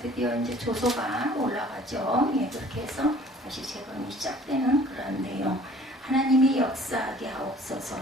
드디어 이제 조소가 올라가죠. 그렇게 해서 다시 재건이 시작되는 그런 내용. 하나님이 역사하게 하옵소서.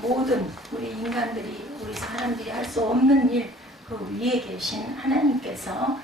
모든 우리 인간들이, 우리 사람들이 할 수 없는 일, 그 위에 계신 하나님께서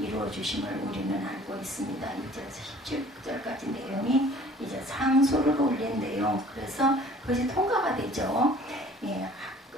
이루어 주심을 우리는 알고 있습니다. 1절에서 17절까지 내용이 이제 상소를 올린 내용. 그래서 그것이 통과가 되죠.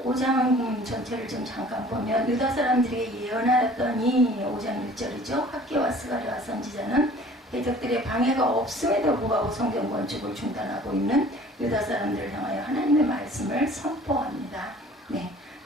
5장 전체를 좀 잠깐 보면 유다 사람들에게 예언하였더니 5장 1절이죠. 학개와 스가랴 선지자는 대적들의 방해가 없음에도 불구하고 성전 건축을 중단하고 있는 유다 사람들을 향하여 하나님의 말씀을 선포합니다.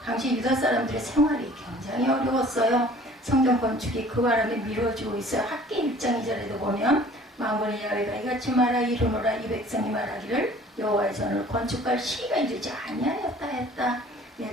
당시 유다 사람들의 생활이 굉장히 어려웠어요. 성전 건축이 그 바람에 미뤄지고 있어요. 학개 1장 2절에도 보면 만군의 야훼가 이같이 말하 이르노라 이 백성이 말하기를 여호와의 전을 건축할 시기가 이르지 아니하였다 했다.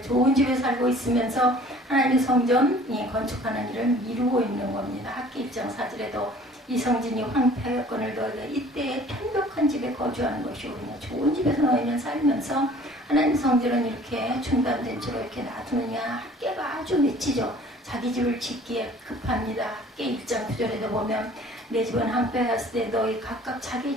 좋은 집에 살고 있으면서 하나님의 성전 건축하는 일을 미루고 있는 겁니다. 학개 1장 4절에도 이 성전이 황폐하였거늘 너희가 이때에 편벽한 집에 거주하는 것이 옳으냐. 좋은 집에서 너희는 살면서 하나님 성전은 이렇게 중단된 채로 이렇게 놔두느냐. 학개가 아주 미치죠. 자기 집을 짓기에 급합니다. 학개 1장 9절에도 보면 내 집은 황폐하였을 때 너희 각각 자기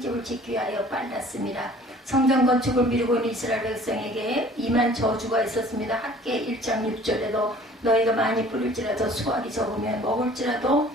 집을 짓기 위하여 빨랐습니다. 성전 건축을 미루고 있는 이스라엘 백성에게 임한 저주가 있었습니다. 학개 1장 6절에도 너희가 많이 뿌릴지라도 수확이 적으면 먹을지라도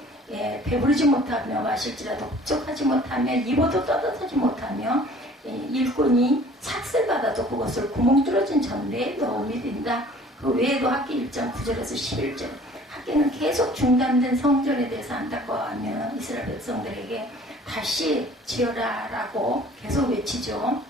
배부르지 못하며 마실지라도 흡족하지 못하며 입어도 따뜻하지 못하며 일꾼이 삭슬 받아도 그것을 구멍 뚫어진 전대에 넣어 미린다. 그 외에도 학개 1장 9절에서 11절 학개는 계속 중단된 성전에 대해서 안타까워하며 이스라엘 백성들에게 다시 지어라 라고 계속 외치죠.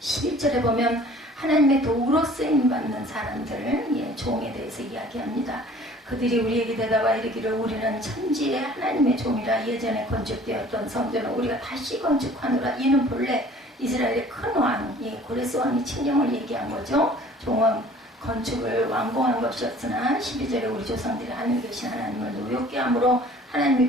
11절에 보면 하나님의 도구로 쓰임받는 사람들, 종에 대해서 이야기합니다. 그들이 우리에게 대답하여 이르기를 우리는 천지의 하나님의 종이라 예전에 건축되었던 성전을 우리가 다시 건축하노라. 이는 본래 이스라엘의 큰 왕, 고레스 왕이 칙령을 얘기한 거죠. 종은 건축을 완공한 것이었으나 12절에 우리 조상들이 하늘에 계신 하나님을 노엽게 함으로 하나님이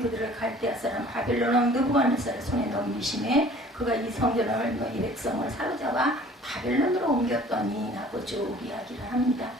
그들을 갈대아 사람 바빌론 왕 느부갓네살의 손에 넘기심에 그가 이 성전을 이 백성을 사로잡아 바빌론으로 옮겼더니 라고 쭉 이야기를 합니다.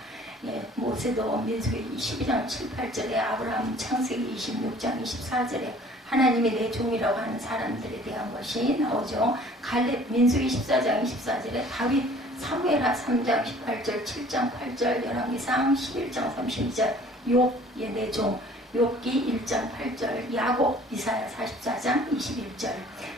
모세도 민수기 22장 7, 8절에 아브라함 창세기 26장 24절에 하나님이 내 종이라고 하는 사람들에 대한 것이 나오죠. 갈렙 민수기 14장 24절에 다윗 사무엘하 3장 18절 7장 8절 열왕기상 11장 32절 욥 내 종 욥기 1장 8절 야곱 이사야 44장 21절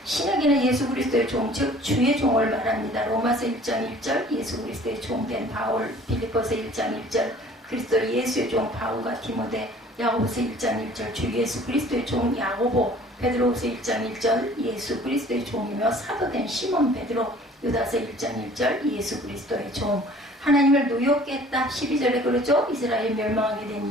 신약에는 예수 그리스도의 종 즉 주의 종을 말합니다. 로마서 1장 1절 예수 그리스도의 종된 바울 빌립보서 1장 1절 그리스도 예수의 종 바울과 디모데 야고보서 1장 1절 주 예수 그리스도의 종 야고보 베드로후서 1장 1절 예수 그리스도의 종이며 사도된 시몬 베드로 유다서 1장 1절 예수 그리스도의 종 하나님을 노엽게 했다. 12절에 그러죠. 이스라엘 멸망하게 된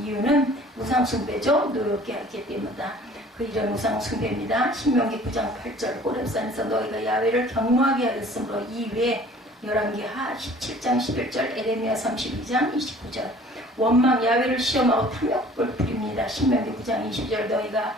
이유는 우상숭배죠. 노엽게 했기 때문이다. 그 이런 우상숭배입니다. 신명기 9장 8절 호렙산에서 너희가 야훼를 경노하게 하였으므로 이외에 열왕기하 17장 11절 에레미야 32장 29절 원망 야훼를 시험하고 탐욕을 부립니다. 신명기 9장 20절 너희가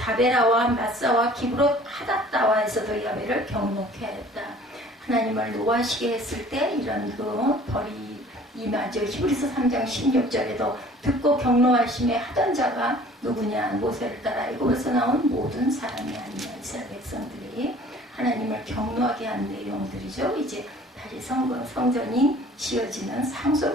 다베라와 마사와 기브롯 하닷다와에서도 야훼를 경노케 하였다. 하나님을 노하시게 했을 때 이런 그 벌이 임하죠. 히브리서 3장 16절에도 듣고 경노하심에 하던 자가 누구냐 모세를 따라 애굽에서 나온 모든 사람이 아니냐. 이스라엘 백성들이 하나님을 경노하게 한 내용들이죠. 이제 다시 성전이 지어지는 상소를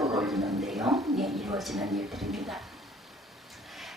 올리는 내용 이루어지는 일들입니다.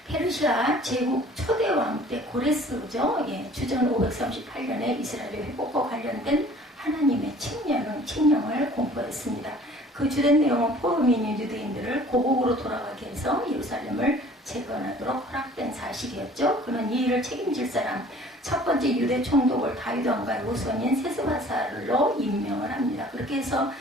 페르시아 제국 초대왕 때 고레스죠. 주전 538년에 이스라엘의 회복과 관련된 하나님의 칙령을 공포했습니다. 그 주된 내용은 포로민인 유대인들을 고국으로 돌아가게 해서 예루살렘을 재건하도록 허락된 사실이었죠. 그는 이 일을 책임질 사람 첫 번째 유대 총독을 다윗 왕가의 후손인 세스바살로 임명을 합니다. 그렇게 해서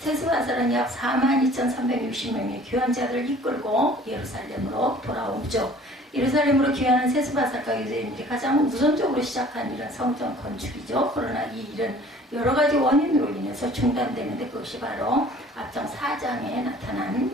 세스바살은 약 42,360명의 귀환자들을 이끌고 예루살렘으로 돌아오죠. 예루살렘으로 귀환한 세스바살과 유대인들이 가장 우선적으로 시작한 일은 성전 건축이죠. 그러나 이 일은 여러 가지 원인으로 인해서 중단되는데 그것이 바로 앞장 4장에 나타난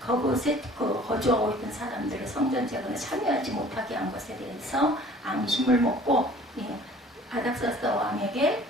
그곳에 거주하고 있던 사람들을 성전 재건에 참여하지 못하게 한 것에 대해서 앙심을 먹고 아닥사스다 왕에게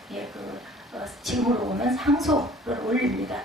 지금으로 보면 상소를 올립니다.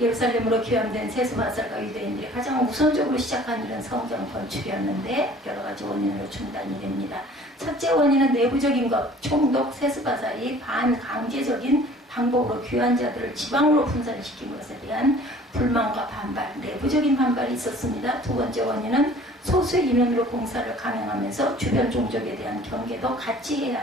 예루살렘으로 귀환된 세수마살과 유대인들이 가장 우선적으로 시작한 일은 성전 건축이었는데 여러 가지 원인으로 중단이 됩니다. 첫째 원인은 내부적인 것, 총독 세수바살이 반강제적인 방법으로 귀환자들을 지방으로 분산시킨 것에 대한 불만과 반발, 내부적인 반발이 있었습니다. 두 번째 원인은 소수 인원으로 공사를 강행하면서 주변 종족에 대한 경계도 같이 해야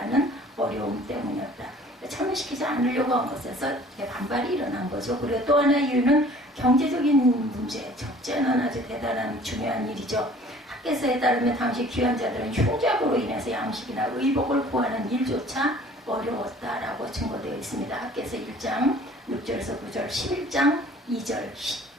하는 어려움 때문이었다. 참여시키지 않으려고 한 것에서 반발이 일어난 거죠. 그리고 또 하나의 이유는 경제적인 문제, 적재는 아주 대단한 중요한 일이죠. 학계서에 따르면 당시 귀환자들은 흉작으로 인해서 양식이나 의복을 구하는 일조차 어려웠다라고 증거되어 있습니다. 학계서 1장 6절에서 9절, 11장 2절,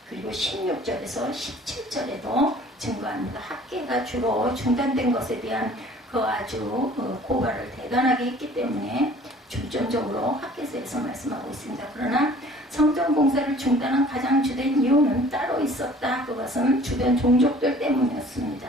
그리고 16절에서 17절에도 증거합니다. 학계가 주로 중단된 것에 대한 그 아주 고발을 대단하게 했기 때문에 중점적으로 학계서에서 말씀하고 있습니다. 그러나 성전 공사를 중단한 가장 주된 이유는 따로 있었다. 그것은 주변 종족들 때문이었습니다.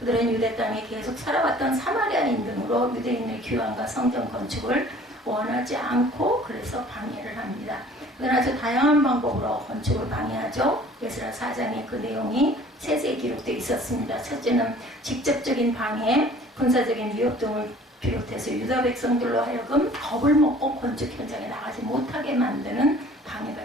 그들은 유대 땅에 계속 살아왔던 사마리아인 등으로 유대인의 귀환과 성전 건축을 원하지 않고 그래서 방해를 합니다. 그들은 아주 다양한 방법으로 건축을 방해하죠. 에스라 4장에 그 내용이 세세히 기록되어 있었습니다. 첫째는 직접적인 방해, 군사적인 위협 등을 비롯해서 유다 백성들로 하여금 겁을 먹고 건축 현장에 나가지 못하게 만드는 방해가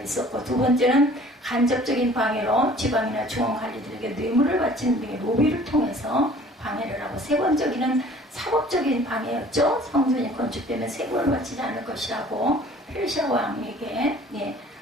있었고, 두 번째는 간접적인 방해로 지방이나 중앙관리들에게 뇌물을 바치는 등의 로비를 통해서 방해를 하고, 세 번째는 사법적인 방해였죠. 성전이 건축되면 세금을 바치지 않을 것이라고 페르시아 왕에게,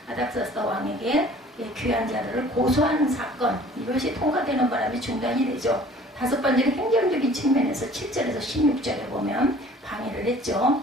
아닥사스다 왕에게 귀한 자들을 고소하는 사건, 이것이 통과되는 바람에 중단이 되죠. 다섯 번째는 행정적인 측면에서 7절에서 16절에 보면 방해를 했죠.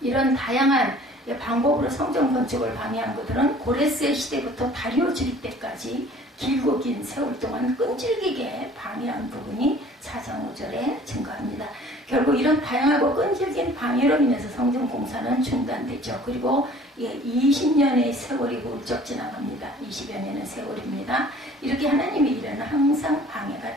이런 다양한 방법으로 성전 건축을 방해한 것들은 고레스의 시대부터 다리오 주립 때까지 길고 긴 세월 동안 끈질기게 방해한 부분이 4장 5절에 증거합니다. 결국 이런 다양하고 끈질긴 방해로 인해서 성전 공사는 중단되죠. 그리고 20년의 세월이 훌쩍 지나갑니다. 20여 년의 세월입니다. 이렇게 하나님의 일에는 항상 방해가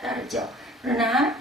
따르죠. 그러나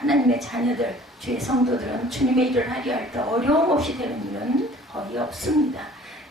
하나님의 자녀들, 주의 성도들은 주님의 일을 하려 할 때 어려움 없이 되는 일은 거의 없습니다.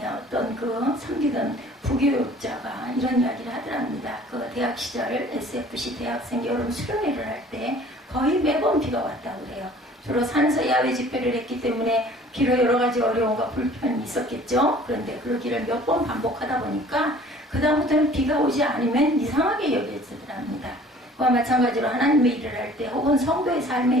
어떤 섬기던 부교육자가 이런 이야기를 하더랍니다. 그 대학 시절 SFC 대학생 여름 수련회를 할 때 거의 매번 비가 왔다고 그래요. 주로 산에서 야외 집회를 했기 때문에 비로 여러 가지 어려움과 불편이 있었겠죠. 그런데 그 길을 몇 번 반복하다 보니까 그 다음부터는 비가 오지 않으면 이상하게 여겨지더랍니다. 그와 마찬가지로 하나님의 일을 할 때 혹은 성도의 삶에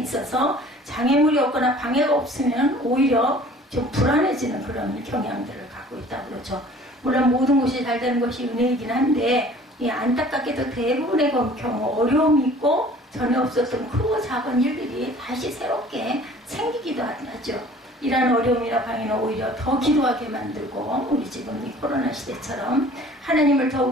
있어서 장애물이 없거나 방해가 없으면 오히려 좀 불안해지는 그런 경향들을 갖고 있다고 그러죠. 물론 모든 것이 잘 되는 것이 은혜이긴 한데 안타깝게도 대부분의 경우 어려움이 있고 전에 없었던 크고 작은 일들이 다시 새롭게 생기기도 하죠. 이러한 어려움이나 방해는 오히려 더 기도하게 만들고, 우리 지금 이 코로나 시대처럼 하나님을 더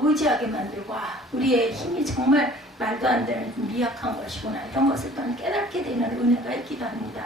의지하게 만들고, 우리의 힘이 정말 말도 안 되는 미약한 것이구나, 이런 것을 또 깨닫게 되는 은혜가 있기도 합니다.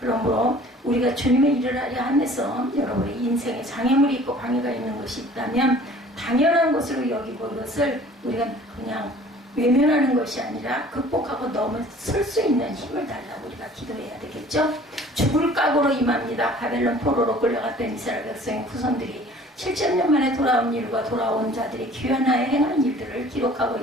그러므로 우리가 주님의 일을 하려 하면서 여러분의 인생에 장애물이 있고 방해가 있는 것이 있다면 당연한 것으로 여기고, 이것을 우리가 그냥 외면하는 것이 아니라 극복하고 넘어설 수 있는 힘을 달라고 우리가 기도해야 되겠죠. 죽을 각오로 임합니다. 바벨론 포로로 끌려갔던 이스라엘 백성의 후손들이 7,000년 만에 돌아온 일과 돌아온 자들이 귀환하에 행한 일들을 기록하고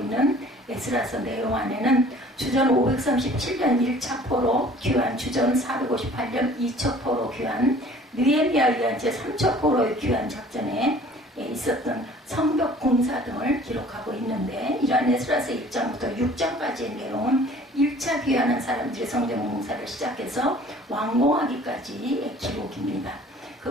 있는 에스라서 내용 안에는 주전 537년 1차 포로 귀환, 주전 458년 2차 포로 귀환, 느헤미야에 의한 제3차 포로의 귀환 작전에 있었던 성벽 공사 등을 기록하고 있는데, 이러한 에스라서 1장부터 6장까지의 내용은 1차 귀환한 사람들이 성전 공사를 시작해서 완공하기까지의 기록입니다. 그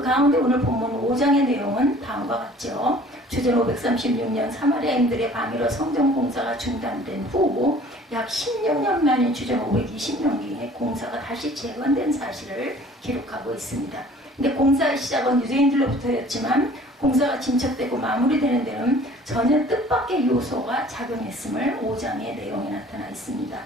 가운데 오늘 본문 5장의 내용은 다음과 같죠. 주전 536년 사마리아인들의 방해로 성전 공사가 중단된 후 약 16년 만인 주전 520년경에 공사가 다시 재건된 사실을 기록하고 있습니다. 근데 공사의 시작은 유대인들로부터였지만 공사가 진척되고 마무리되는 데는 전혀 뜻밖의 요소가 작용했음을 5장의 내용에 나타나 있습니다.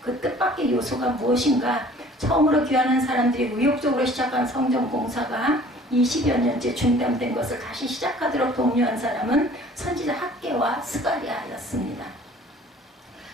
그 뜻밖의 요소가 무엇인가? 처음으로 귀환한 사람들이 의욕적으로 시작한 성전 공사가 20여 년째 중단된 것을 다시 시작하도록 독려한 사람은 선지자 학개와 스가랴였습니다.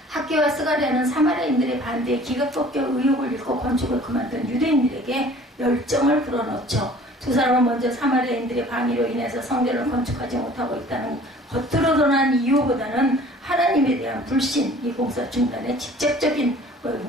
학개와 스가랴는 사마리아인들의 반대에 기가 꺾여 의욕을 잃고 건축을 그만둔 유대인들에게 열정을 불어넣죠. 두 사람은 먼저 사마리아인들의 방해로 인해서 성전을 건축하지 못하고 있다는 겉으로 드러난 이유보다는 하나님에 대한 불신, 이 공사 중단의 직접적인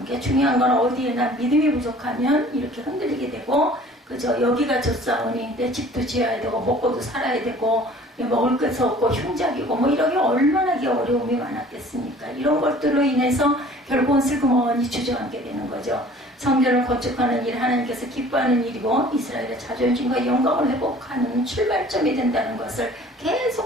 게 중요한 건 어디에나 믿음이 부족하면 이렇게 흔들리게 되고, 그저 여기가 좁사오니 내 집도 지어야 되고 먹고도 살아야 되고 먹을 것도 없고 흉작이고 뭐 이러기 얼마나 어려움이 많았겠습니까? 이런 것들로 인해서 결국은 슬그머니 주저앉게 되는 거죠. 성전을 건축하는 일, 하나님께서 기뻐하는 일이고 이스라엘의 자존심과 영광을 회복하는 출발점이 된다는 것을 계속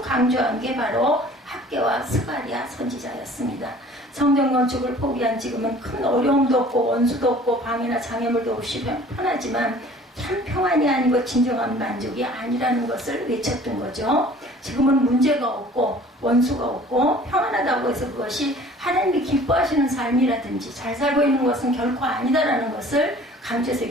강조한 게 바로 학개와 스가랴 선지자였습니다. 성전 건축을 포기한 지금은 큰 어려움도 없고 원수도 없고 방해나 장애물도 없이 편하지만 참 평안이 아니고 진정한 만족이 아니라는 것을 외쳤던 거죠. 지금은 문제가 없고 원수가 없고 평안하다고 해서 그것이 하나님이 기뻐하시는 삶이라든지 잘 살고 있는 것은 결코 아니다라는 것을 강조해서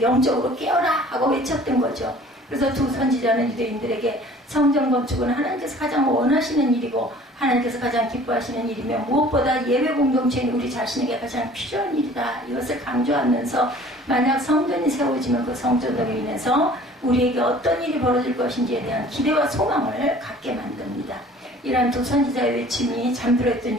영적으로 깨어라 하고 외쳤던 거죠. 그래서 두 선지자는 유대인들에게 성전 건축은 하나님께서 가장 원하시는 일이고 하나님께서 가장 기뻐하시는 일이며 무엇보다 예배 공동체인 우리 자신에게 가장 필요한 일이다. 이것을 강조하면서 만약 성전이 세워지면 그 성전으로 인해서 우리에게 어떤 일이 벌어질 것인지에 대한 기대와 소망을 갖게 만듭니다. 이러한 두 선지자의 외침이 잠들어있던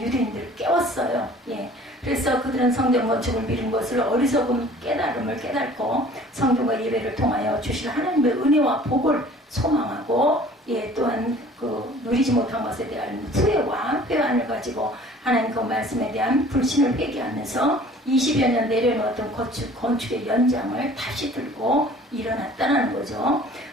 유대인들을 깨웠어요. 예. 그래서 그들은 성전 건축을 미룬 것을 어리석은 깨달음을 깨닫고 성전과 예배를 통하여 주실 하나님의 은혜와 복을 소망하고, 예, 또한 그 누리지 못한 것에 대한 후회와 회한을 가지고 하나님 그 말씀에 대한 불신을 회개하면서 20여 년 내려놓았던 건축의 연장을 다시 들고 일어났다는 거죠.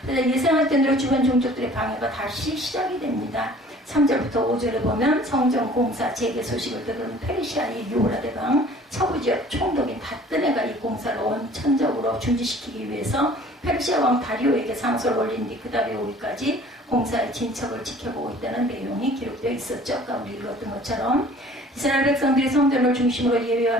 그래서 예상했던 대로 주변 종족들의 방해가 다시 시작이 됩니다. 3절부터 5절에 보면 성전 공사 재개 소식을 들은 페르시아의 유브라데강 서부지역 총독인 다뜨네가 이 공사를 원천적으로 중지시키기 위해서 페르시아 왕 다리오에게 상소를 올린 뒤 그 다음에 오기까지 공사의 진척을 지켜보고 있다는 내용이 기록되어 있었죠. 아까 우리 읽었던 것처럼 이스라엘 백성들이 성전을 중심으로 예배와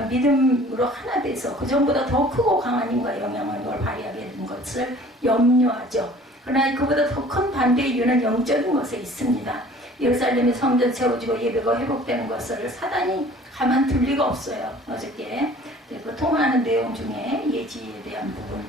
믿음으로 하나 돼서 그 전보다 더 크고 강한 힘과 영향력을 발휘하게 된 것을 염려하죠. 그러나 그보다 더 큰 반대의 이유는 영적인 것에 있습니다. 예루살렘의 성전 세워지고 예배가 회복되는 것을 사단이 가만둘 리가 없어요. 어저께 그 통화하는 내용 중에 예지에 대한 부분,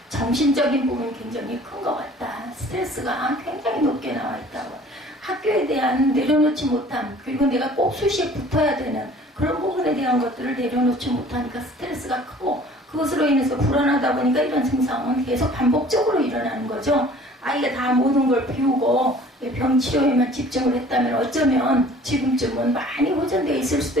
정신적인 부분이 굉장히 큰 것 같다. 스트레스가 굉장히 높게 나와 있다고. 학교에 대한 내려놓지 못함, 그리고 내가 꼭 수시에 붙어야 되는 그런 부분에 대한 것들을 내려놓지 못하니까 스트레스가 크고 그것으로 인해서 불안하다 보니까 이런 증상은 계속 반복적으로 일어나는 거죠. 아이가 다 모든 걸 비우고 병치료에만 집중을 했다면 어쩌면 지금쯤은 많이 호전되어 있을 수도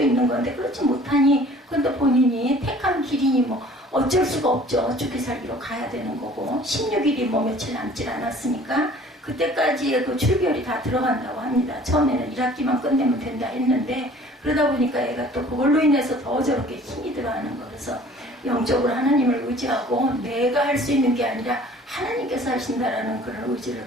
있는 건데 그렇지 못하니 그건 또 본인이 택한 길이니 뭐 어쩔 수가 없죠. 죽기 살기로 가야 되는 거고 16일이 뭐 며칠 남질 않았으니까 그때까지의 그 출결이 다 들어간다고 합니다. 처음에는 1학기만 끝내면 된다 했는데 그러다 보니까 애가 또 그걸로 인해서 더 저렇게 힘이 들어가는 거. 그래서 영적으로 하나님을 의지하고 내가 할 수 있는 게 아니라 하나님께서 하신다라는 그런 의지를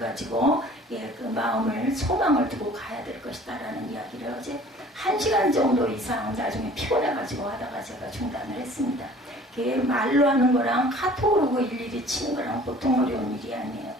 가지고 그 마음을 소망을 두고 가야 될 것이다라는 이야기를 어제 1시간 정도 이상 나중에 피곤해가지고 하다가 제가 중단을 했습니다. 그게 말로 하는 거랑 카톡으로 그 일일이 치는 거랑 보통 어려운 일이 아니에요.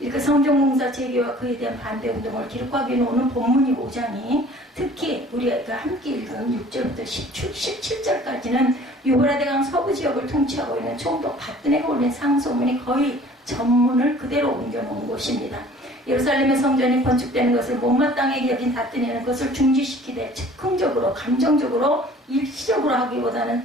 이렇게 성전공사 재개와 그에 대한 반대운동을 기록하기 위해 오는 본문이 5장이 특히 우리가 함께 읽은 6절부터 17절까지는 유브라데강 서부지역을 통치하고 있는 총독 다뜨네가 올린 상소문이 거의 전문을 그대로 옮겨놓은 곳입니다. 예루살렘의 성전이 건축되는 것을 못마땅하게 여긴 다뜨네는 그것을 중지시키되 즉흥적으로 감정적으로 일시적으로 하기보다는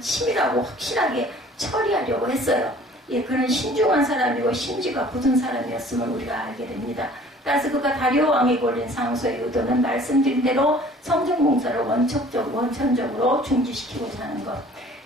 치밀하고 확실하게 처리하려고 했어요. 예, 그는 신중한 사람이고 심지가 굳은 사람이었음을 우리가 알게 됩니다. 따라서 그가 다리오 왕이 걸린 상소의 의도는 말씀드린 대로 성전공사를 원천적으로 중지시키고자 하는 것.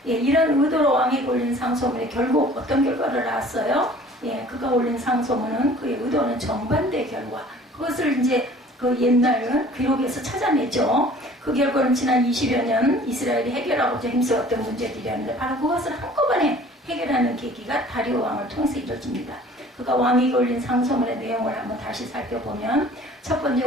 예, 이런 의도로 왕이 걸린 상소문이 결국 어떤 결과를 낳았어요? 예, 그가 올린 상소문은 그의 의도는 정반대의 결과. 그것을 이제 그 옛날 기록에서 찾아내죠. 그 결과는 지난 20여 년 이스라엘이 해결하고자 힘써왔던 문제들이었는데 바로 그것을 한꺼번에 해결하는 계기가 다리오 왕을 통해서 이루어집니다. 그가 왕이 걸린 상소문의 내용을 한번 다시 살펴보면 첫 번째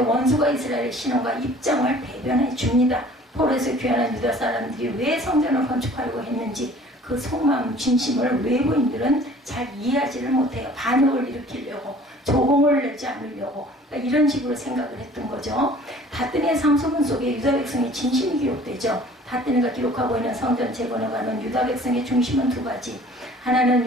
원수가 이스라엘의 신앙과 입장을 대변해 줍니다. 포로에서 귀환한 유다 사람들이 왜 성전을 건축하려고 했는지 그 속마음 진심을 외부인들은 잘 이해하지를 못해요. 반역을 일으키려고 조공을 내지 않으려고 그러니까 이런 식으로 생각을 했던 거죠. 다뜨니의 상소문 속에 유다 백성의 진심이 기록되죠. 다뜨니가 기록하고 있는 성전 재건에 관한 유다 백성의 중심은 두 가지. 하나는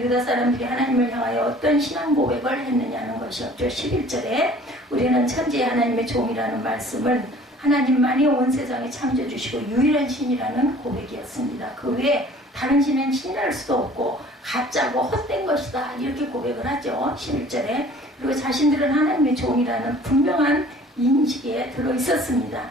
유다 사람들이 하나님을 향하여 어떤 신앙 고백을 했느냐는 것이었죠. 11절에 우리는 천지의 하나님의 종이라는 말씀은 하나님만이 온 세상에 창조주시고 유일한 신이라는 고백이었습니다. 그 외에 다른 신은 신이랄 수도 없고 가짜고 헛된 것이다 이렇게 고백을 하죠. 11절에. 그리고 자신들은 하나님의 종이라는 분명한 인식에 들어있었습니다.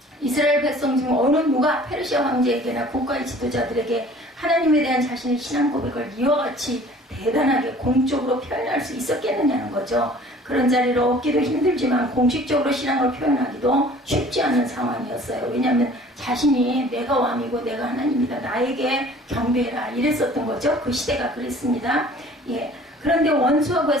이스라엘 백성 중 어느 누가 페르시아 황제에게나 국가의 지도자들에게 하나님에 대한 자신의 신앙 고백을 이와 같이 대단하게 공적으로 표현할 수 있었겠느냐는 거죠. 그런 자리를 얻기도 힘들지만 공식적으로 신앙을 표현하기도 쉽지 않은 상황이었어요. 왜냐하면 자신이 내가 왕이고 내가 하나님이다. 나에게 경배해라. 이랬었던 거죠. 그 시대가 그랬습니다. 예. 그런데 원수하고의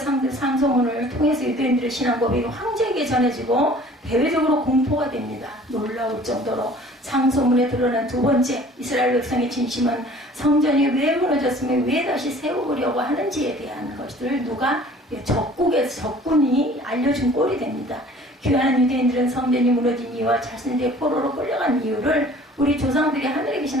상소문을 통해서 유대인들의 신앙 고백이 황제에게 전해지고 대외적으로 공포가 됩니다. 놀라울 정도로. 상소문에 드러난 두 번째 이스라엘 백성의 진심은 성전이 왜 무너졌으며 왜 다시 세우려고 하는지에 대한 것들을 누가 적군이 알려준 꼴이 됩니다. 귀하는 유대인들은 성전이 무너진 이유와 자신들의 포로로 끌려간 이유를 우리 조상들이 하늘에 계신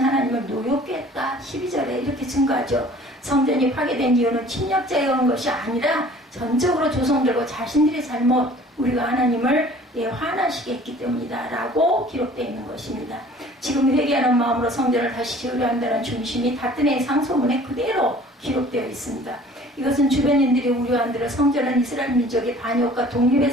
하나님을 노엽게 했다. 12절에 이렇게 증거하죠. 성전이 파괴된 이유는 침략자에 의한 것이 아니라 전적으로 조상들과 자신들의 잘못, 우리가 하나님을 화나시게 했기 때문이다 라고 기록되어 있는 것입니다. 지금 회개하는 마음으로 성전을 다시 지으려 한다는 중심이 다뜨니의 상소문에 그대로 기록되어 있습니다. 이것은 주변인들이 우려한 대로 성전은 이스라엘 민족의 반역과 독립의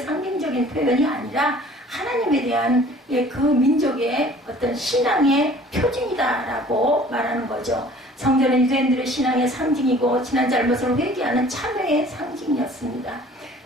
상징적인 표현이 아니라 하나님에 대한 그 민족의 어떤 신앙의 표징이다라고 말하는 거죠. 성전은 유대인들의 신앙의 상징이고 지난 잘못을 회개하는 참회의 상징이었습니다.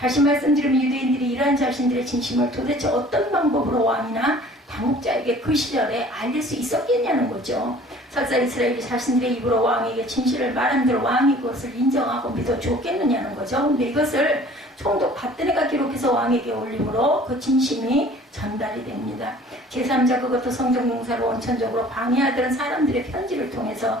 다시 말씀드리면 유대인들이 이러한 자신들의 진심을 도대체 어떤 방법으로 왕이나 당국자에게 그 시절에 알릴 수 있었겠냐는 거죠. 설사 이스라엘이 자신들의 입으로 왕에게 진실을 말한 대로 왕이 그것을 인정하고 믿어줬겠느냐는 거죠. 근데 이것을 총독 다뜨니가 기록해서 왕에게 올림으로 그 진심이 전달이 됩니다. 제3자 그것도 성전 공사를 원천적으로 방해하던 사람들의 편지를 통해서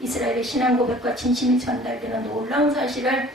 이스라엘의 신앙 고백과 진심이 전달되는 놀라운 사실을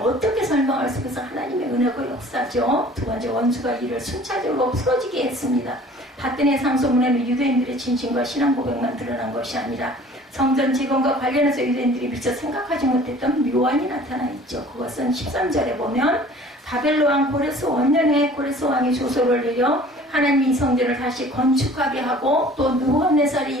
어떻게 설명할 수 있어서 하나님의 은혜가 역사죠. 두 번째 원수가 이를 순차적으로 풀어지게 했습니다. 다뜨니의 상소문에는 유대인들의 진심과 신앙 고백만 드러난 것이 아니라 성전 재건과 관련해서 유대인들이 미처 생각하지 못했던 묘안이 나타나 있죠. 그것은 13절에 보면 바벨론 왕 고레스 원년에 고레스 왕이 조서를 내려 하나님이 성전을 다시 건축하게 하고 또 느부갓네살이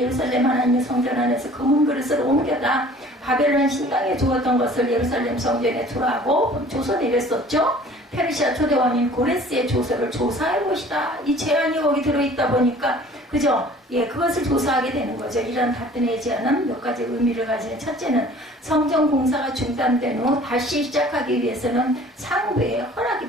예루살렘 하나님의 성전 안에서 금은 그릇을 옮겨다 바벨론 신당에 두었던 것을 예루살렘 성전에 두라고 조서를 이랬었죠. 페르시아 초대왕인 고레스의 조서를 조사할 것이다. 이 제안이 거기 들어있다 보니까 그죠? 그것을 조사하게 되는 거죠. 이런 다뜨니의 제안은 몇 가지 의미를 가지는 첫째는 성전 공사가 중단된 후 다시 시작하기 위해서는 상부의 허락이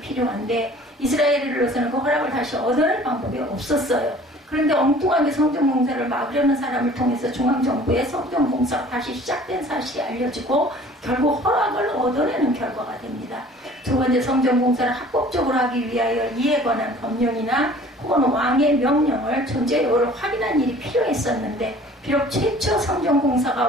필요한데 이스라엘으로서는 그 허락을 다시 얻어낼 방법이 없었어요. 그런데 엉뚱하게 성전 공사를 막으려는 사람을 통해서 중앙정부의 성전 공사가 다시 시작된 사실이 알려지고 결국 허락을 얻어내는 결과가 됩니다. 두 번째, 성전 공사를 합법적으로 하기 위하여 이에 관한 법령이나 혹은 왕의 명령을 존재 여부를 확인한 일이 필요했었는데 비록 최초 성전 공사가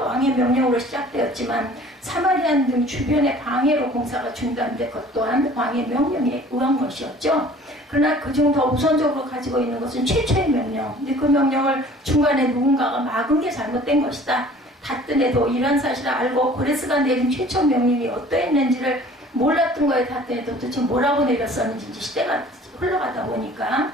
왕의 명령으로 시작되었지만 사마리안 등 주변의 방해로 공사가 중단된 것 또한 왕의 명령에 의한 것이었죠. 그러나 그중 더 우선적으로 가지고 있는 것은 최초의 명령. 근데 그 명령을 중간에 누군가가 막은 게 잘못된 것이다. 다뜨니도 이런 사실을 알고 고레스가 내린 최초 명령이 어떠했는지를 몰랐던 거에 다뜨니도 도대체 뭐라고 내렸었는지 시대가 흘러가다 보니까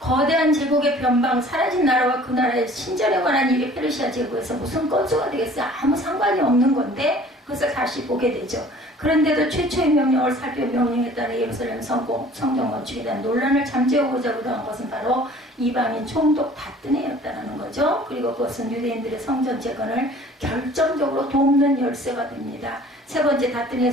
거대한 제국의 변방, 사라진 나라와 그 나라의 신전에 관한 일이 페르시아 제국에서 무슨 건수가 되겠어요? 아무 상관이 없는 건데 그것을 다시 보게 되죠. 그런데도 최초의 명령을 살펴 명령에 따라 예루살렘 성전 건축에 대한 논란을 잠재우고자 한 것은 바로 이방인 총독 다뜨니였다는 거죠. 그리고 그것은 유대인들의 성전 재건을 결정적으로 돕는 열쇠가 됩니다. 세 번째, 다뜨니의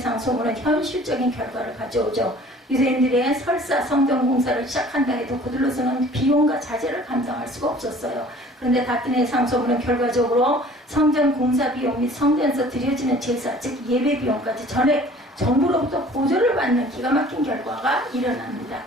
상소문은 현실적인 결과를 가져오죠. 유대인들의 설사 성전 공사를 시작한다 해도 그들로서는 비용과 자재를 감당할 수가 없었어요. 그런데 다뜨니의 상소문은 결과적으로 성전 공사 비용 및 성전에서 드려지는 제사, 즉 예배 비용까지 전액 정부로부터 보조를 받는 기가 막힌 결과가 일어납니다.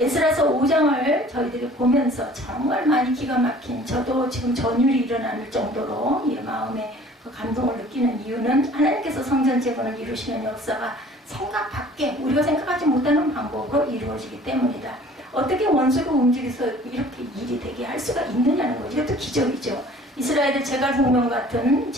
에스라서 5장을 저희들이 보면서 정말 많이 기가 막힌, 저도 지금 전율이 일어날 정도로 마음에 그 감동을 느끼는 이유는 하나님께서 성전 재건을 이루시는 역사가 생각 밖에 우리가 생각하지 못하는 방법으로 이루어지기 때문이다. 어떻게 원수를 움직여서 이렇게 일이 되게 할 수가 있느냐는 거죠. 이것도 기적이죠. 이스라엘의 제갈공명 같은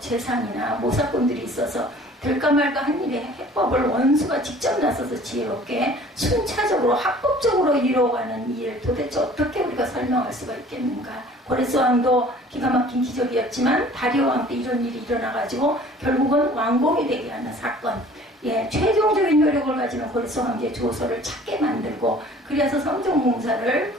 재상이나 모사꾼들이 있어서 될까 말까 한 일의 해법을 원수가 직접 나서서 지혜롭게 순차적으로 합법적으로 이루어가는 일, 도대체 어떻게 우리가 설명할 수가 있겠는가. 고레스 왕도 기가 막힌 기적이었지만 다리오 왕 때 이런 일이 일어나가지고 결국은 왕궁이 되게 하는 사건, 최종적인 효력을 가지는 고레스 왕제의 조서를 찾게 만들고, 그래서 성전공사를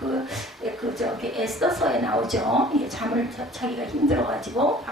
에스더서에 나오죠. 잠을 자기가 힘들어가지고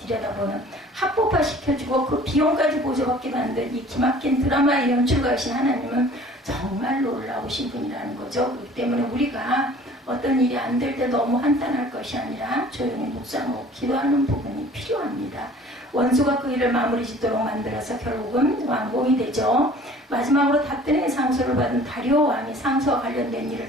들여다보는 합법화 시켜주고 그 비용까지 보조받게 만든 이 기막힌 드라마의 연출가이신 하나님은 정말 놀라우신 분이라는 거죠. 그렇기 때문에 우리가 어떤 일이 안 될 때 너무 한탄할 것이 아니라 조용히 묵상하고 기도하는 부분이 필요합니다. 원수가 그 일을 마무리 짓도록 만들어서 결국은 왕궁이 되죠. 마지막으로 다뜨네의 상소를 받은 다리오 왕이 상소와 관련된 일을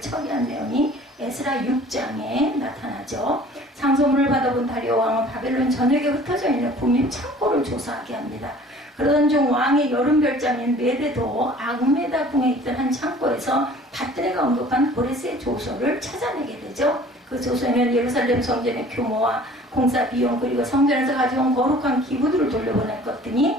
처리한 내용이 에스라 6장에 나타나죠. 상소문을 받아본 다리오 왕은 바벨론 전역에 흩어져 있는 국립 창고를 조사하게 합니다. 그러던 중 왕의 여름별장인 메데도 아그메다 궁에 있던 한 창고에서 다뜨네가 언급한 고레스의 조서를 찾아내게 되죠. 그 조서에는 예루살렘 성전의 규모와 공사 비용, 그리고 성전에서 가져온 거룩한 기구들을 돌려보낼 것 등이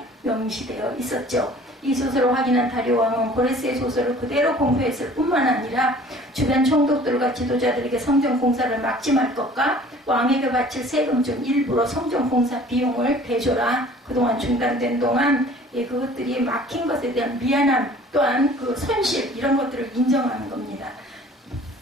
명시되어 있었죠. 이 조서를 확인한 다리오 왕은 고레스의 조서를 그대로 공표했을 뿐만 아니라 주변 총독들과 지도자들에게 성전 공사를 막지 말 것과 왕에게 바칠 세금 중 일부로 성전 공사 비용을 대줘라. 그동안 중단된 동안 그것들이 막힌 것에 대한 미안함, 또한 그 손실, 이런 것들을 인정하는 겁니다.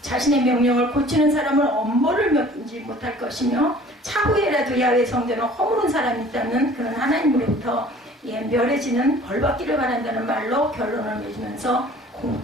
자신의 명령을 고치는 사람은 엄벌을 면지 못할 것이며 차후에라도 야훼 성전을 허무른 사람이 있다는 그런 하나님으로부터 멸해지는 벌받기를 바란다는 말로 결론을 맺으면서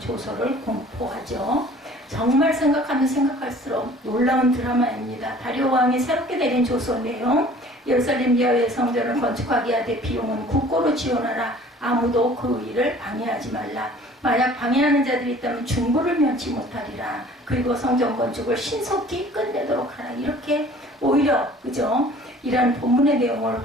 조서를 공포하죠. 정말 생각하면 생각할수록 놀라운 드라마입니다. 다리오 왕이 새롭게 내린 조서 내용, 예루살렘 야훼 성전을 건축하기 위해 비용은 국고로 지원하라. 아무도 그 일을 방해하지 말라. 만약 방해하는 자들이 있다면 중보를 면치 못하리라. 그리고 성전 건축을 신속히 끝내도록 하라. 이렇게 오히려 그죠? 이런 본문의 내용을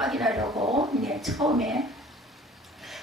확인하려고 처음에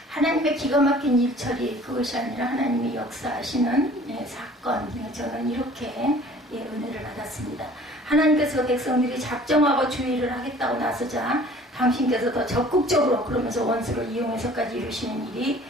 하나님의 기가 막힌 일처리, 그것이 아니라 하나님이 역사하시는 사건, 저는 이렇게 은혜를 받았습니다. 하나님께서 백성들이 작정하고 주의를 하겠다고 나서자 당신께서 더 적극적으로 그러면서 원수를 이용해서까지 이루시는 일이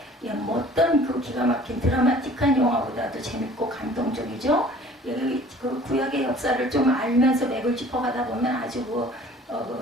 어떤 그 기가 막힌 드라마틱한 영화보다도 재밌고 감동적이죠. 그 구약의 역사를 좀 알면서 맥을 짚어가다 보면 아주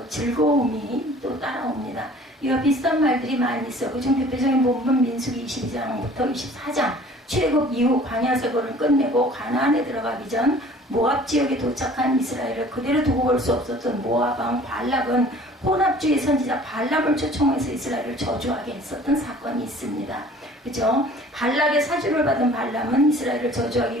즐거움이 또 따라옵니다. 이와 비슷한 말들이 많이 있어요. 그중 대표적인 본문 민수기 22장부터 24장, 출애굽 이후 광야 생활을 끝내고 가나안에 들어가기 전 모압 지역에 도착한 이스라엘을 그대로 두고 볼 수 없었던 모압 왕 발락은 혼합주의 선지자 발람을 초청해서 이스라엘을 저주하게 했었던 사건이 있습니다. 그죠? 발락의 사주를 받은 발람은 이스라엘을 저주하기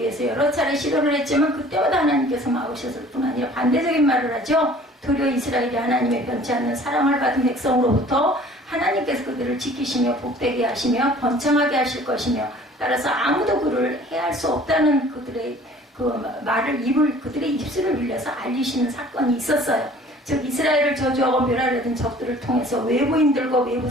위해서 여러 차례 시도를 했지만 그때마다 하나님께서 막으셨을 뿐 아니라 반대적인 말을 하죠. 도리어 이스라엘이 하나님의 변치 않는 사랑을 받은 백성으로부터 하나님께서 그들을 지키시며 복되게 하시며 번창하게 하실 것이며, 따라서 아무도 그를 해할 수 없다는 그들의 그 말을 그들의 입술을 빌려서 알리시는 사건이 있었어요. 즉 이스라엘을 저주하고 멸하려던 적들을 통해서 외부인들과 외부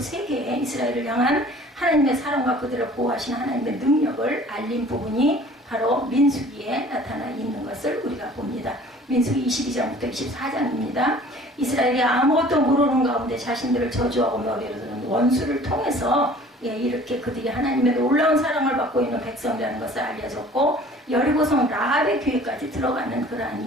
세계에 이스라엘을 향한 하나님의 사랑과 그들을 보호하시는 하나님의 능력을 알린 부분이 바로 민수기에 나타나 있는 것을 우리가 봅니다. 민수기 22장부터 24장입니다. 이스라엘이 아무것도 모르는 가운데 자신들을 저주하고 멸하려던 원수를 통해서 이렇게 그들이 하나님의 놀라운 사랑을 받고 있는 백성이라는 것을 알려줬고, 여리고성 라합의 교회까지 들어가는 그러한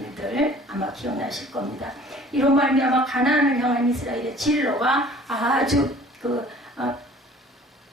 일들 아마 기억나실 겁니다. 이런 말미암아 가나안을 향한 이스라엘의 진로가 아주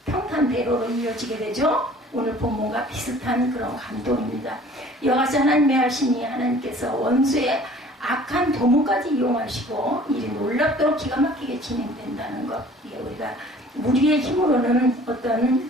평탄대로로 이어지게 되죠. 오늘 본문과 비슷한 그런 감동입니다. 이와 같이 하나님의 하심이 하나님께서 원수의 악한 도모까지 이용하시고 일이 놀랍도록 기가 막히게 진행된다는 것, 우리가 우리의 힘으로는 어떤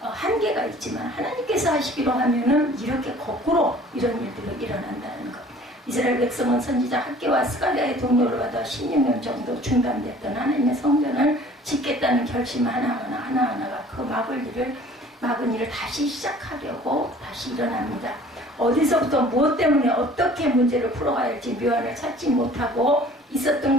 한계가 있지만 하나님께서 하시기로 하면은 이렇게 거꾸로 이런 일들이 일어난다는 것. 이스라엘 백성은 선지자 학개와 스가랴의 동료를 받아 16년 정도 중단됐던 하나님의 성전을 짓겠다는 결심 하나하나가 그 막은 일을 다시 시작하려고 다시 일어납니다. 어디서부터 무엇 때문에 어떻게 문제를 풀어가야 할지 묘안을 찾지 못하고 있었던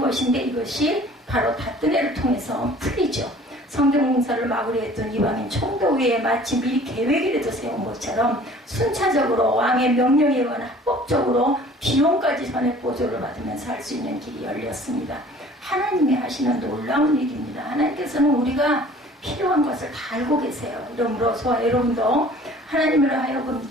것인데, 이것이 바로 다뜨네를 통해서 풀리죠. 성전공사를 마무리했던 이방인 총독위에 마치 미리 계획이라도 세운 것처럼 순차적으로 왕의 명령에 의한 합법적으로 비용까지 전액 보조를 받으면서 할 수 있는 길이 열렸습니다. 하나님이 하시는 놀라운 일입니다. 하나님께서는 우리가 필요한 것을 다 알고 계세요. 이러므로 저와 여러분도 하나님으로 하여금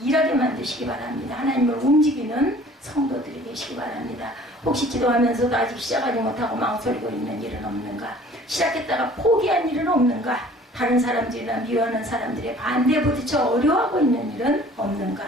일하게 만드시기 바랍니다. 하나님을 움직이는 성도들이 되시기 바랍니다. 혹시 기도하면서도 아직 시작하지 못하고 망설이고 있는 일은 없는가? 시작했다가 포기한 일은 없는가? 다른 사람들이나 미워하는 사람들의 반대에 부딪혀 어려워하고 있는 일은 없는가?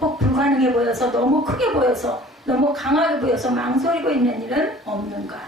혹 불가능해 보여서 너무 크게 보여서 너무 강하게 보여서 망설이고 있는 일은 없는가?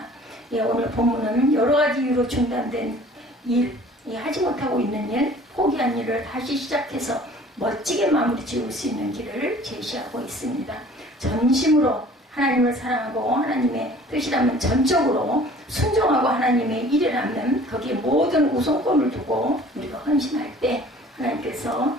예, 오늘 본문은 여러 가지 이유로 중단된 일, 하지 못하고 있는 일, 포기한 일을 다시 시작해서 멋지게 마무리 지을 수 있는 길을 제시하고 있습니다. 전심으로 하나님을 사랑하고 하나님의 뜻이라면 전적으로 순종하고 하나님의 일이라면 거기에 모든 우선권을 두고 우리가 헌신할 때 하나님께서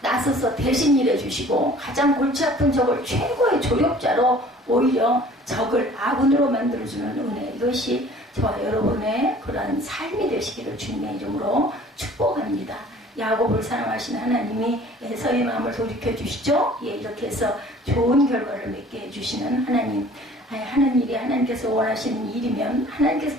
나서서 대신 일해 주시고 가장 골치 아픈 적을 최고의 조력자로 오히려 적을 아군으로 만들어주는 은혜, 이것이 저와 여러분의 그러한 삶이 되시기를 주님의 이름으로 축복합니다. 야곱을 사랑하시는 하나님이 에서의 마음을 돌이켜 주시죠. 예, 이렇게 해서 좋은 결과를 맺게 해주시는 하나님, 하는 일이 하나님께서 원하시는 일이면, 하나님께서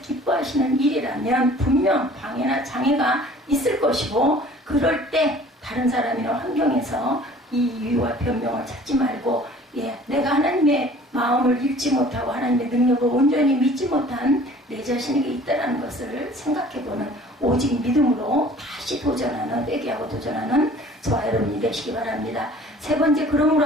기뻐하시는 일이라면 분명 방해나 장애가 있을 것이고, 그럴 때 다른 사람이나 환경에서 이 이유와 변명을 찾지 말고, 예, 내가 하나님의 마음을 읽지 못하고 하나님의 능력을 온전히 믿지 못한 내 자신에게 있다는 것을 생각해보는, 오직 믿음으로 다시 도전하는, 회개하고 도전하는 저와 여러분이 되시기 바랍니다. 세 번째, 그러므로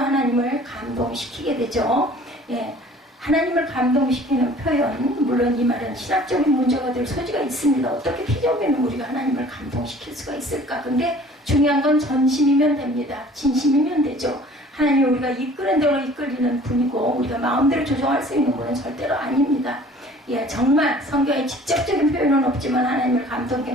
하나님을 감동시키게 되죠. 예, 하나님을 감동시키는 표현, 물론 이 말은 신학적인 문제가 될 소지가 있습니다. 어떻게 피조물은 우리가 하나님을 감동시킬 수가 있을까? 근데 중요한 건 전심이면 됩니다. 진심이면 되죠. 하나님이 우리가 이끄는 대로 이끌리는 분이고 우리가 마음대로 조정할 수 있는 분은 절대로 아닙니다. 예, 정말 성경에 직접적인 표현은 없지만 하나님을 감동하게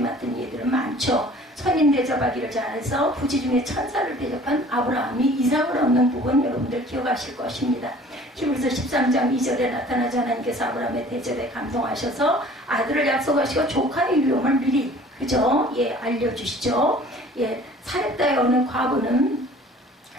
만든 예들은 많죠. 선인 대접하기를 잘해서 부지 중에 천사를 대접한 아브라함이 이삭을 얻는 부분 여러분들 기억하실 것입니다. 히브리서 13장 2절에 나타나자 하나님께서 아브라함의 대접에 감동하셔서 아들을 약속하시고 조카의 유용을 미리, 그죠? 예, 알려주시죠. 예, 사렙다의 어느 과부는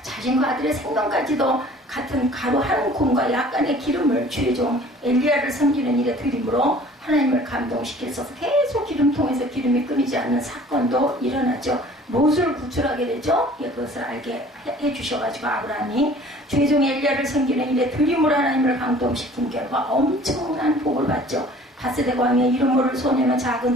자신과 아들의 생명까지도 같은 가루 한 콤과 약간의 기름을 주의 종 엘리야를 섬기는 일에 들임으로 하나님을 감동시켜서 계속 기름통에서 기름이 끊이지 않는 사건도 일어나죠. 무엇을 구출하게 되죠? 예, 그것을 알게 해주셔가지고 아브라함이 주의 종 엘리야를 섬기는 일에 들임으로 하나님을 감동시킨 결과 엄청난 복을 받죠. 다스데 왕의 이름 모를 소년은 작은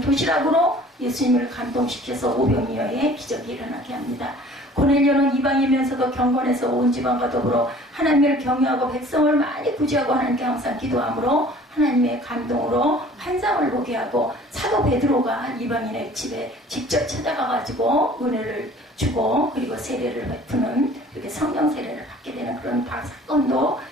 도시락으로 예수님을 감동시켜서 오병이어의 기적이 일어나게 합니다. 고넬료는 이방이면서도 경건해서 온 지방과 더불어 하나님을 경외하고 백성을 많이 구제하고 하나님께 항상 기도함으로 하나님의 감동으로 환상을 보게 하고, 사도 베드로가 이방인의 집에 직접 찾아가가지고 은혜를 주고 그리고 세례를 베푸는, 이렇게 성령 세례를 받게 되는 그런 사건도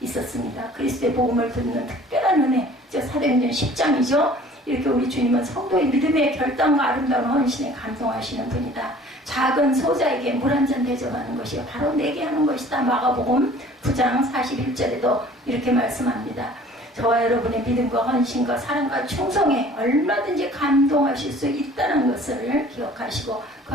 있었습니다. 그리스도의 복음을 듣는 특별한 은혜, 사도행전 10장이죠. 이렇게 우리 주님은 성도의 믿음의 결단과 아름다운 헌신에 감동하시는 분이다. 작은 소자에게 물 한 잔 대접하는 것이 바로 내게 하는 것이다. 마가복음 9장 41절에도 이렇게 말씀합니다. 저와 여러분의 믿음과 헌신과 사랑과 충성에 얼마든지 감동하실 수 있다는 것을 기억하시고 그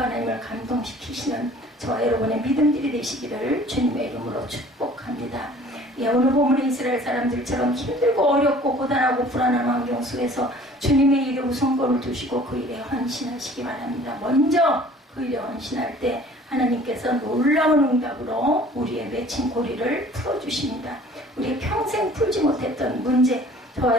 하나님을 감동시키시는 저와 여러분의 믿음들이 되시기를 주님의 이름으로 축복합니다. 예, 오늘 보면 이스라엘 사람들처럼 힘들고 어렵고 고단하고 불안한 환경 속에서 주님의 일에 우선권을 두시고 그 일에 헌신하시기 바랍니다. 먼저 그 일에 헌신할 때 하나님께서 놀라운 응답으로 우리의 맺힌 고리를 풀어주십니다. 우리 평생 풀지 못했던 문제, 저와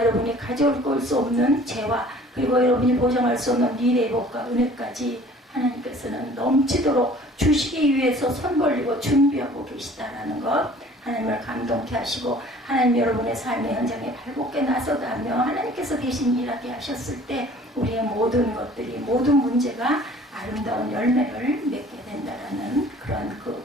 여러분이 가져올 수 없는 죄와 그리고 여러분이 보장할 수 없는 미래의 복과 은혜까지 하나님께서는 넘치도록 주시기 위해서 손 벌리고 준비하고 계시다라는 것, 하나님을 감동케 하시고 하나님 여러분의 삶의 현장에 발벗게 나서가며 하나님께서 대신 일하게 하셨을 때 우리의 모든 것들이, 모든 문제가 아름다운 열매를 맺게 된다라는 그런 그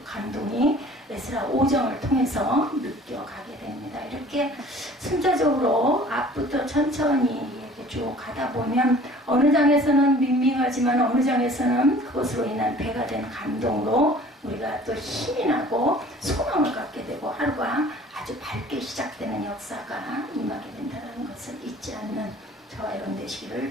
감동이 에스라 5장을 통해서 느껴가게 됩니다. 이렇게 순차적으로 앞부터 천천히 이렇게 쭉 가다 보면 어느 장에서는 밍밍하지만 어느 장에서는 그것으로 인한 배가 된 감동으로 우리가 또 힘이 나고 소망을 갖게 되고 하루가 아주 밝게 시작되는 역사가 임하게 된다는 것을 잊지 않는 저와 여러분 되시기를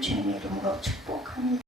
주님의 이름으로 축복합니다.